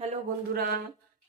Hello বন্ধুরা,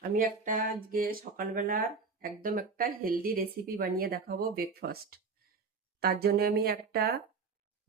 আমি আজকে সকালবেলা একদম একটা হেলদি রেসিপি বানিয়ে দেখাবো ব্রেকফাস্ট। তার জন্য আমি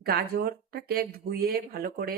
গাজরটাকে ধুয়ে ভালো করে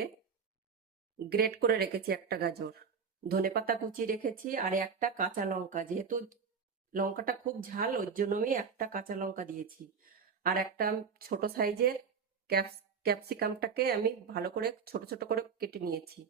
গ্রেট করে রেখেছি, একটা গাজর, ধনেপাতা কুচি রেখেছি, আর একটা কাঁচা লঙ্কা, যেহেতু লঙ্কাটা খুব ঝাল ওর জন্য আমি একটা কাঁচা লঙ্কা দিয়েছি। আর একটা ছোট সাইজের ক্যাপসিকামটাকে আমি ভালো করে ছোট ছোট করে কেটে নিয়েছি।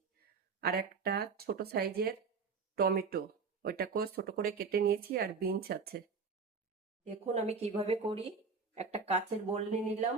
আর একটা ছোট সাইজের টমেটো, ওইটাকেও ছোট করে কেটে নিয়েছি। আর বিনস আছে। দেখুন আমি কিভাবে করি। একটা কাচের বোল নিয়ে নিলাম,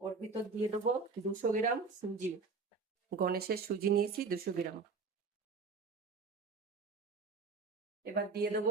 ওর ভিতর দিয়ে দেবো 200 গ্রাম সুজি। গণেশের সুজি নিয়েছি 200 গ্রাম। এবার দিয়ে দেবো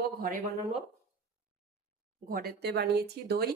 ঘরেতে বানিয়েছি দই।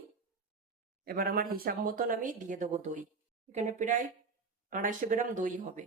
এবার আমার হিসাব মতন আমি দিয়ে দেবো দই। এখানে প্রায় 250 গ্রাম দই হবে।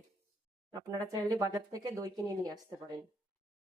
আপনারা চাইলে বাজার থেকে দই কিনে নিয়ে আসতে পারেন।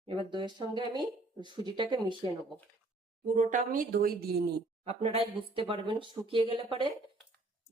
এবার দইয়ের সঙ্গে আমি সুজিটাকে মিশিয়ে নেবো। পুরোটা আমি দই দিইনি, আপনারাই বুঝতে পারবেন শুকিয়ে গেলে পরে,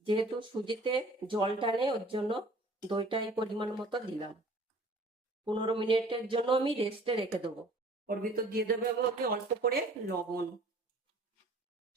যেহেতু সুজিতে জল টানে ওর জন্য দইটা এই পরিমাণ মতো দিলাম। 15 মিনিটের জন্য আমি রেস্টে রেখে দেবো। ওর ভিতর দিয়ে দেবো আমি অল্প করে লবণ,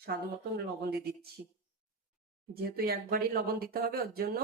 স্বাদ মতন লবণ দিয়ে দিচ্ছি। যেহেতু একবারই লবণ দিতে হবে ওর জন্য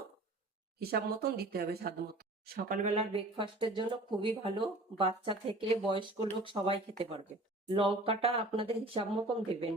হিসাব মতন দিতে হবে, স্বাদ মতো। সকালবেলার ব্রেকফাস্টের জন্য খুবই ভালো, বাচ্চা থেকে বয়স্ক লোক সবাই খেতে পারবে। লঙ্কাটা আপনাদের হিসাব মতন দেবেন।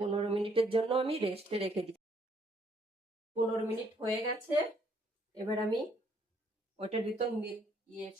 15 মিনিটের জন্য আমি রেস্টে রেখে দিই। 15 মিনিট হয়ে গেছে। এবার আমি ওটার ভিতর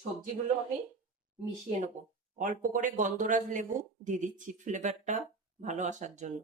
সবজিগুলো আমি মিশিয়ে নেবো। অল্প করে গন্ধরাজ লেবু দিয়ে দিচ্ছি ফ্লেভারটা ভালো আসার জন্য।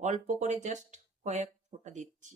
অল্প করে জাস্ট কয়েক ফোঁটা দিচ্ছি।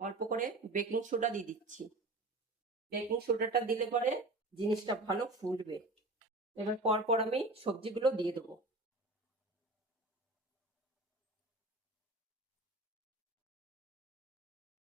অল্প করে বেকিং সোডা দিয়ে দিচ্ছি। বেকিং সোডাটা দিলে পরে জিনিসটা ভালো ফুলবে। এবার পরপর আমি সবজিগুলো দিয়ে দেবো।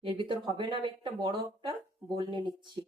এর ভিতর হবে না, আমি একটা বড় একটা বোল নিয়ে নিচ্ছি।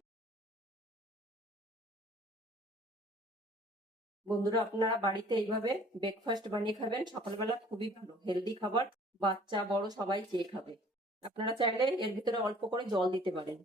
বন্ধুরা, আপনারা বাড়িতে এইভাবে ব্রেকফাস্ট বানিয়ে খাবেন, সকালবেলা খুবই ভালো হেলদি খাবার, বাচ্চা বড় সবাই চেয়ে খাবে। আপনারা চাইলে এর ভিতরে অল্প করে জল দিতে পারেন।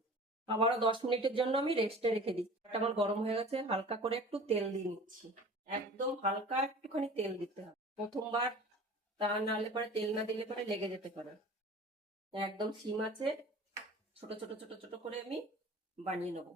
আবারও 10 মিনিটের জন্য আমি রেস্টে রেখে দিচ্ছি। আমার গরম হয়ে গেছে, হালকা করে একটু তেল দিয়ে নিচ্ছি। একদম হালকা একটুখানি তেল দিতে হবে প্রথমবার, তা নাহলে পরে তেল না দিলে পরে লেগে যেতে পারে। একদম সিম আছে, ছোট ছোট ছোট ছোট করে আমি বানিয়ে নেবো।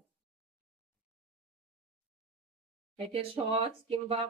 এতে সস কিংবা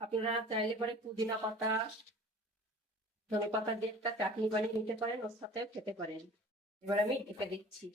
আপনারা চাইলে পরে পুদিনা পাতা, ধনে পাতা দিয়ে একটা চাটনি বানিয়ে নিতে পারেন, ওর সাথে খেতে পারেন। এবার আমি ঢেকে দিচ্ছি।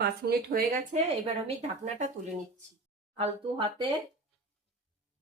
5 মিনিট হয়ে গেছে, এবার আমি ঢাকনাটা তুলে নিচ্ছি। আলতু হাতে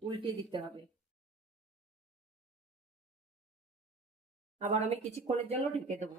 উল্টে দিতে হবে। আবার আমি কিছুক্ষণের জন্য ঢেকে দেবো।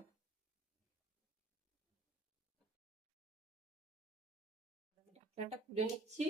ঢাকনাটা খুলে নিচ্ছি।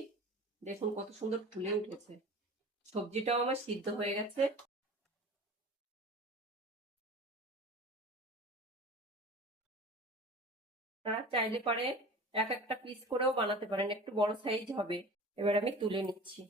দেখুন কত সুন্দর ফুলে উঠেছে। সবজিটাও আমার সিদ্ধ হয়ে গেছে। চাইলে পারে এক একটা পিস করেও বানাতে পারেন, একটু বড় সাইজ হবে। এবার আমি তুলে নিচ্ছি।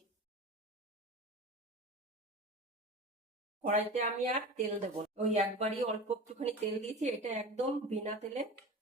কড়াইতে আমি আর তেল দেবো না, ওই একবারই অল্প একটুখানি তেল দিয়েছি। এটা একদম বিনা তেলে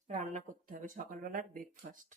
রান্না করতে হবে সকালবেলার ব্রেকফাস্ট।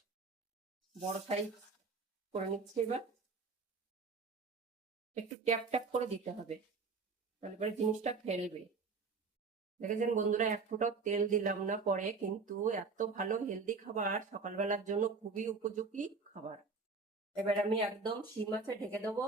বড় সাইজ করে নিচ্ছি। এবার একটু ট্যাপ ট্যাপ করে দিতে হবে, তারপরে জিনিসটা ফেলবে। দেখেছেন বন্ধুরা, এক ফোঁটাও তেল দিলাম না পরে, কিন্তু এত ভালো হেলদি খাবার, সকালবেলার জন্য খুবই উপযোগী খাবার। এবার আমি একদম সিম আছে ঢেকে দেবো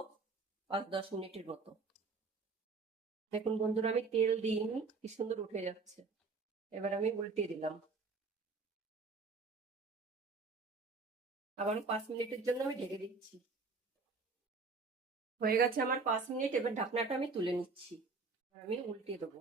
5-10 মিনিটের মতো। দেখুন বন্ধুরা, আমি তেল দিইনি, কি সুন্দর উঠে যাচ্ছে। এবার আমি উল্টে দিলাম। আবার 5 মিনিটের জন্য আমি ঢেকে দিচ্ছি। হয়ে গেছে আমার 5 মিনিট। এবার ঢাকনাটা আমি তুলে নিচ্ছি, আমি উল্টে দেবো।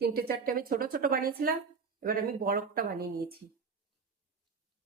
3-4টে আমি ছোট ছোট বানিয়েছিলাম, এবার আমি বড়টা বানিয়ে নিয়েছি।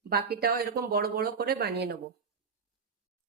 বাকিটাও এরকম বড় বড় করে বানিয়ে নেবো।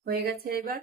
হয়ে গেছে। এবার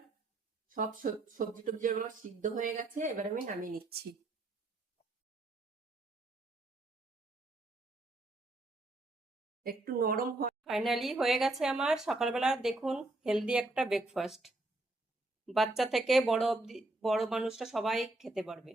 সব সবজি টবজি আমার সিদ্ধ হয়ে গেছে, এবার আমি নামিয়ে নিচ্ছি। একটু নরম হয়। ফাইনালি হয়ে গেছে আমার সকালবেলা, দেখুন হেলদি একটা ব্রেকফাস্ট। বাচ্চা থেকে বড় অবধি, বড় মানুষরা সবাই খেতে পারবে।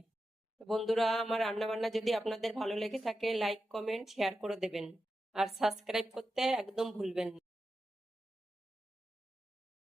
বন্ধুরা, আমার রান্না বান্না যদি আপনাদের ভালো লেগে থাকে, লাইক কমেন্ট শেয়ার করে দেবেন। আর সাবস্ক্রাইব করতে একদম ভুলবেন না।